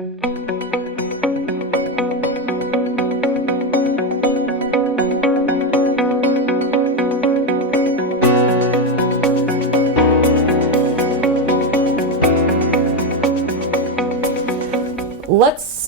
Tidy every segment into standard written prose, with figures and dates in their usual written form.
Let's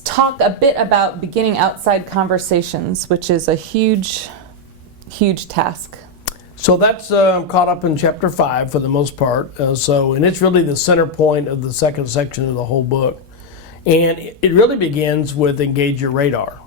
talk a bit about beginning outside conversations, which is a huge task. So that's caught up in chapter 5 for the most part. And it's really the center point of the second section of the whole book. And it really begins with engage your radar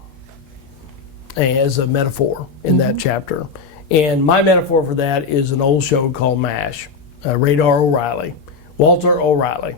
as a metaphor in that chapter. And my metaphor for that is an old show called MASH, Radar O'Reilly, Walter O'Reilly.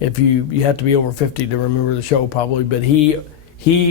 If you have to be over 50 to remember the show probably, but he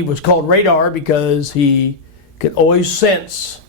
was called Radar because he could always sense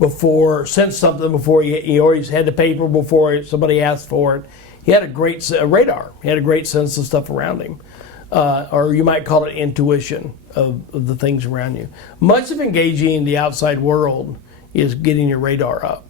something before he always had the paper before somebody asked for it. He had a great radar. He had a great sense of stuff around him. Or you might call it intuition of the things around you. Much of engaging the outside world is getting your radar up,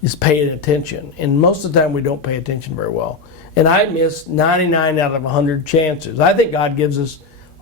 is paying attention. And most of the time we don't pay attention very well. And I miss 99 out of 100 chances. I think God gives us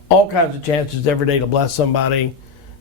all kinds of chances every day to bless somebody,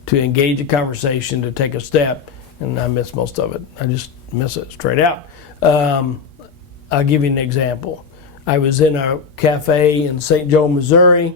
to engage a conversation, to take a step. And I miss most of it. I just miss it straight out. I'll give you an example. I was in a cafe in St. Joe, Missouri,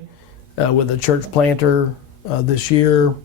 with a church planter this year.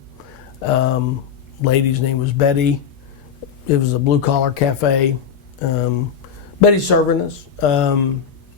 Lady's name was Betty. It was a blue-collar cafe. Betty's serving us.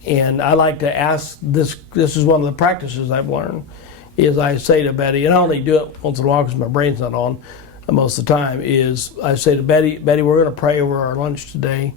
And I like to ask, this is one of the practices I've learned, is I say to Betty, and I only do it once in a while because my brain's not on most of the time, is I say to Betty, we're going to pray over our lunch today.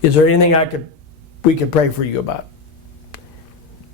Is there anything we could pray for you about?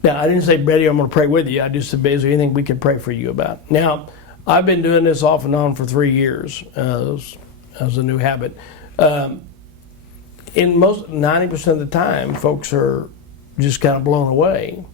Now, I didn't say, Betty, I'm going to pray with you. I just said, is there anything we could pray for you about? Now, I've been doing this off and on for 3 years as a new habit. In most 90% of the time, folks are just kind of blown away.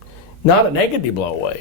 Not a negative blow away.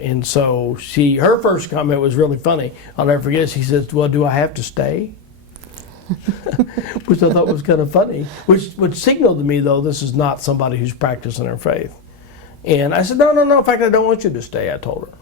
And so her first comment was really funny. I'll never forget it. She says, well, do I have to stay? Which I thought was kind of funny. Which signaled to me, though, this is not somebody who's practicing their faith. And I said, no. In fact, I don't want you to stay, I told her.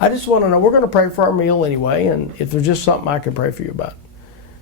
I just want to know, we're going to pray for our meal anyway, and if there's just something I can pray for you about.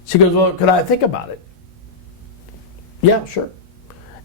She goes, well, could I think about it? Yeah, sure.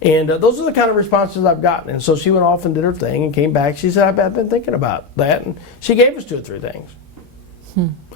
And those are the kind of responses I've gotten. And so she went off and did her thing and came back. She said, I've been thinking about that. And she gave us 2 or 3 things.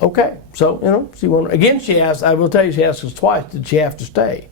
Okay. So, she asked, I will tell you, she asked us twice, did she have to stay?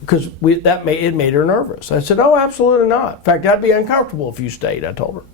Because it made her nervous. I said, oh, absolutely not. In fact, I'd be uncomfortable if you stayed, I told her.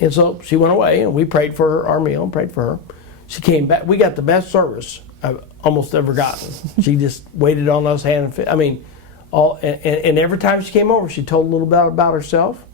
And so she went away, and we prayed for our meal and prayed for her. She came back. We got the best service I've almost ever gotten. She just waited on us hand and foot. And every time she came over, she told a little bit about herself.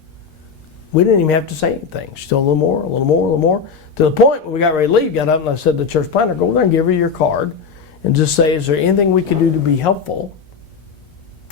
We didn't even have to say anything. She told a little more. To the point when we got ready to leave, got up and I said to the church planter, go over there and give her your card and just say, is there anything we could do to be helpful?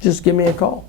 Just give me a call.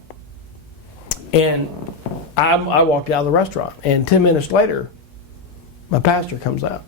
And I walked out of the restaurant, and 10 minutes later, my pastor comes out.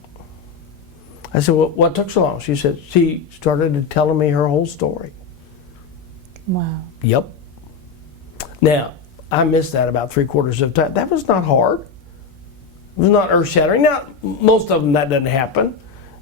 I said, well, what took so long? She said, she started telling me her whole story. Wow. Yep. Now, I missed that about 3/4 of the time. That was not hard. It was not earth-shattering. Now, most of them that doesn't happen.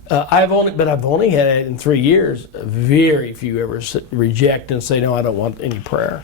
I've only had in 3 years, very few ever reject and say, no, I don't want any prayer.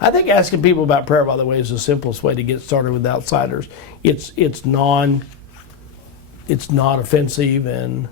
I think asking people about prayer, by the way, is the simplest way to get started with outsiders. It's not offensive, and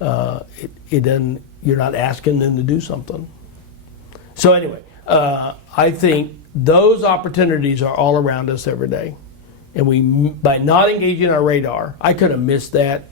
it doesn't. You're not asking them to do something. So anyway, I think those opportunities are all around us every day, and by not engaging our radar, I could have missed that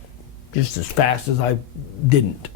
just as fast as I didn't,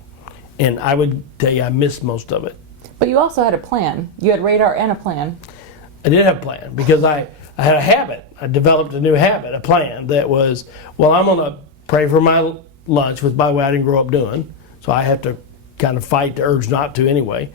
and I would tell you I missed most of it. But you also had a plan. You had radar and a plan. I did have a plan because I had a habit. I developed a new habit, a plan that was, well, I'm going to pray for my lunch, which, by the way, I didn't grow up doing, so I have to kind of fight the urge not to anyway,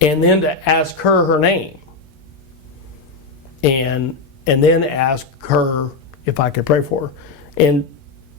and then to ask her name, and then ask her if I could pray for her. And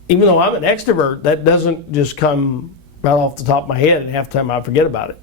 even though I'm an extrovert, that doesn't just come right off the top of my head, and half the time I forget about it.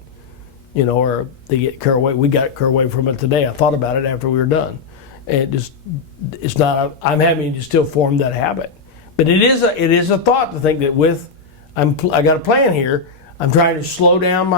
Or they get carried away. We got carried away from it today. I thought about it after we were done. It's not. I'm having to still form that habit, but it is a thought to think that I got a plan here. I'm trying to slow down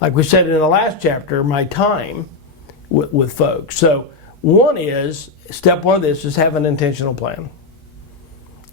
like we said in the last chapter, my time with folks. So step one of this is have an intentional plan.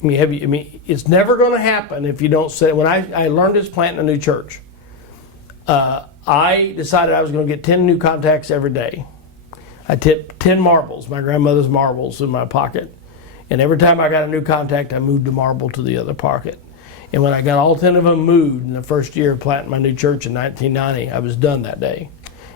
It's never going to happen if you don't say. When I learned this planting a new church, I decided I was going to get 10 new contacts every day. I tipped 10 marbles, my grandmother's marbles, in my pocket. And every time I got a new contact, I moved the marble to the other pocket. And when I got all 10 of them moved in the first year of planting my new church in 1990, I was done that day.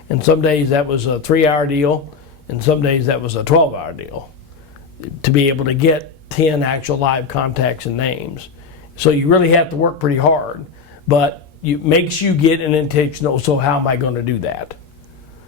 And some days that was a 3-hour deal, and some days that was a 12-hour deal to be able to get 10 actual live contacts and names. So you really have to work pretty hard, but it makes you get an intentional, so how am I going to do that?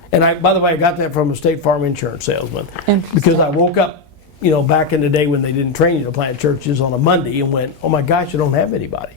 And by the way, I got that from a State Farm insurance salesman, because I woke up, back in the day when they didn't train you to plant churches, on a Monday, and went, oh my gosh, you don't have anybody.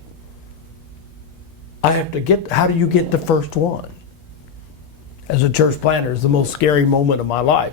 How do you get the first one? As a church planter, is the most scary moment of my life.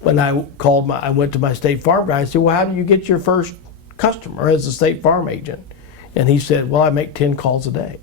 When I went to my State Farm guy, I said, well, how do you get your first customer as a State Farm agent? And he said, well, I make 10 calls a day.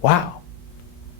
Wow.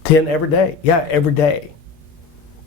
10 every day? Yeah, every day.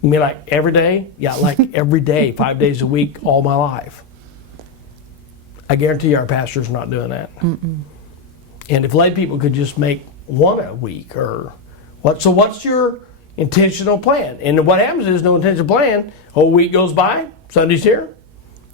You mean like every day? Yeah, like every day, 5 days a week, all my life. I guarantee you our pastor's not doing that. Mm-mm. And if lay people could just make one a week, what's your intentional plan? And what happens is no intentional plan, whole week goes by, Sunday's here,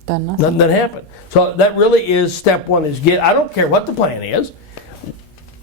done nothing. Nothing happened. So that really is step one, I don't care what the plan is.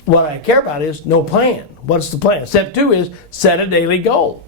What I care about is no plan. What's the plan? Step two is set a daily goal.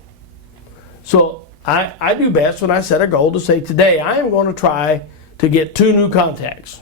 So I do best when I set a goal to say, today I am going to try to get 2 new contacts.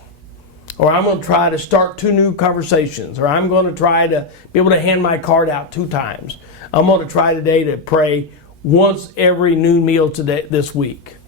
Or I'm going to try to start 2 new conversations. Or I'm going to try to be able to hand my card out 2 times. I'm going to try today to pray once every noon meal today this week.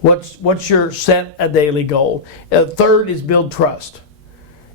What's your set a daily goal? Third is build trust.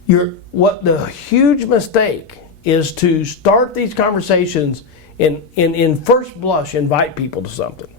The huge mistake is to start these conversations in first blush invite people to something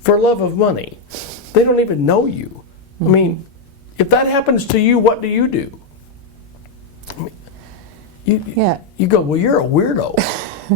for love of money. They don't even know you. I mean, if that happens to you, what do you do? You go, well, you're a weirdo.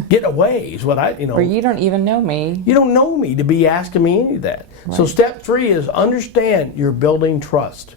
Get away is what Or you don't even know me. You don't know me to be asking me any of that. Right. So step 3 is understand you're building trust.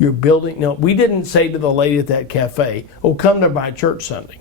You're building, we didn't say to the lady at that cafe, oh, come to my church Sunday.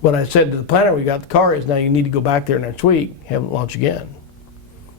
What I said to the planner, we got the car, is now you need to go back there next week, have lunch again.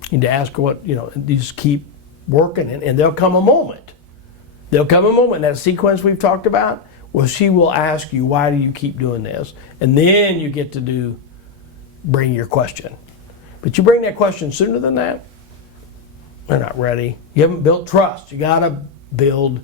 You need to ask her what, you just keep working, and there'll come a moment. That sequence we've talked about, well, she will ask you, why do you keep doing this? And then you get to bring your question. But you bring that question sooner than that, they're not ready. You haven't built trust. You got to build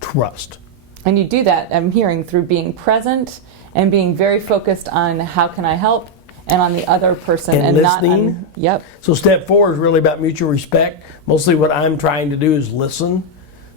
trust. And you do that, I'm hearing, through being present and being very focused on how can I help, and on the other person, and listening. Not on, yep. So step 4 is really about mutual respect. Mostly what I'm trying to do is listen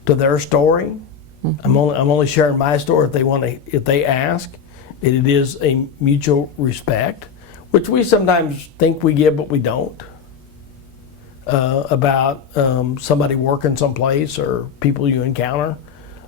to their story. Mm-hmm. I'm only sharing my story if they ask. It is a mutual respect, which we sometimes think we give, but we don't. About somebody working someplace or people you encounter.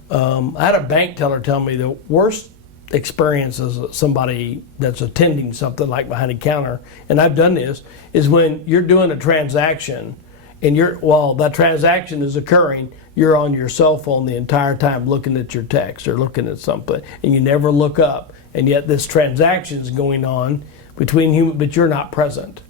I had a bank teller tell me the worst experience as somebody that's attending something like behind a counter, and I've done this, is when you're doing a transaction and while that transaction is occurring, you're on your cell phone the entire time looking at your text or looking at something, and you never look up, and yet this transaction is going on between humans, but you're not present.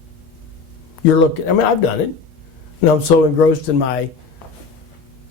You're looking, I've done it. I'm so engrossed in my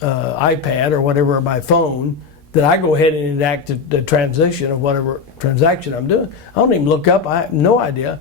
iPad or whatever, my phone, that I go ahead and enact the transition of whatever transaction I'm doing. I don't even look up. I have no idea.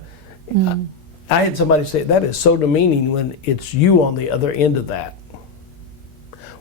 Mm. I had somebody say, that is so demeaning when it's you on the other end of that.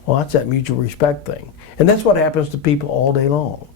Well, that's that mutual respect thing. And that's what happens to people all day long.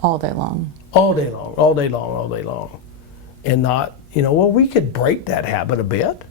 All day long. All day long, all day long, all day long. And not, we could break that habit a bit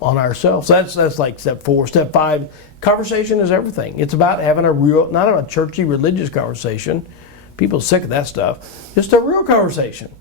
on ourselves. That's like step 4. Step 5, conversation is everything. It's about having not a churchy religious conversation. People are sick of that stuff. Just a real conversation.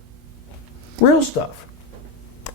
Real stuff.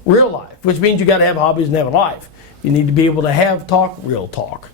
Real life, which means you got to have hobbies and have a life. You need to be able to have real talk.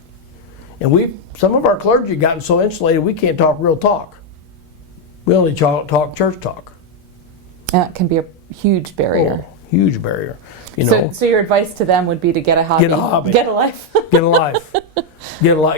And some of our clergy have gotten so insulated we can't talk real talk. We only talk church talk. That can be a huge barrier. Oh, huge barrier. You know. So your advice to them would be to get a hobby. Get a hobby. Get a life. Get a life.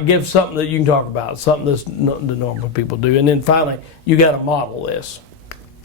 Give something that you can talk about, something that's the normal people do. And then finally, you got to model this.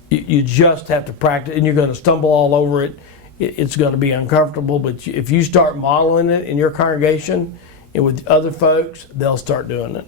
You just have to practice, and you're going to stumble all over it. It's going to be uncomfortable, but if you start modeling it in your congregation and with other folks, they'll start doing it.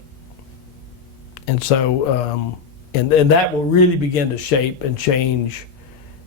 And so, and that will really begin to shape and change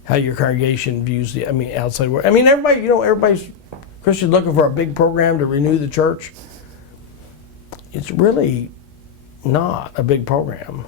how your congregation views outside world. Everybody's Christians looking for a big program to renew the church. It's really not a big program.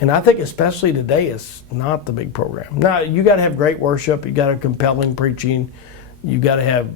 And I think especially today, it's not the big program. Now, you got to have great worship. You got to have compelling preaching. You got to have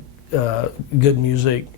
good music.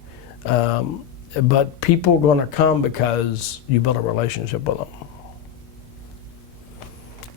But people are going to come because you build a relationship with them.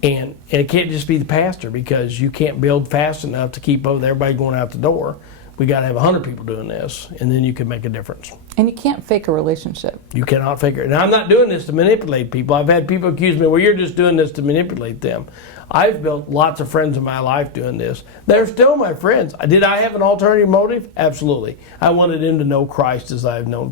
And it can't just be the pastor, because you can't build fast enough to keep everybody going out the door. We got to have 100 people doing this, and then you can make a difference. And you can't fake a relationship. You cannot fake it. And I'm not doing this to manipulate people. I've had people accuse me, well, you're just doing this to manipulate them. I've built lots of friends in my life doing this. They're still my friends. Did I have an alternative motive? Absolutely. I wanted them to know Christ as I've known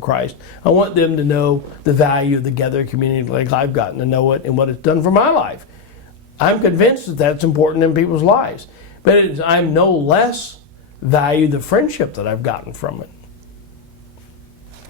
Christ. I want them to know the value of the gathered community like I've gotten to know it and what it's done for my life. I'm convinced that that's important in people's lives. But I'm no less value the friendship that I've gotten from it.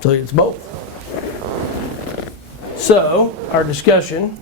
So it's both. So, our discussion,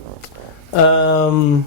probably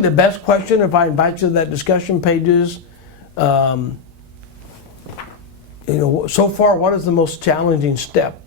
the best question, if I invite you to that discussion pages, so far, what is the most challenging step?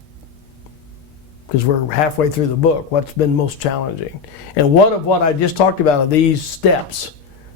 Because we're halfway through the book. What's been most challenging? And what I just talked about are these steps.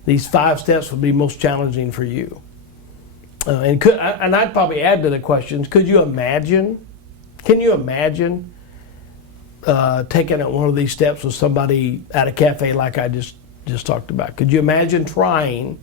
These 5 steps would be most challenging for you. And I'd probably add to the questions, can you imagine taking one of these steps with somebody at a cafe like I just talked about? Could you imagine trying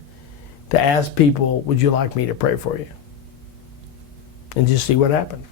to ask people, would you like me to pray for you? And just see what happened.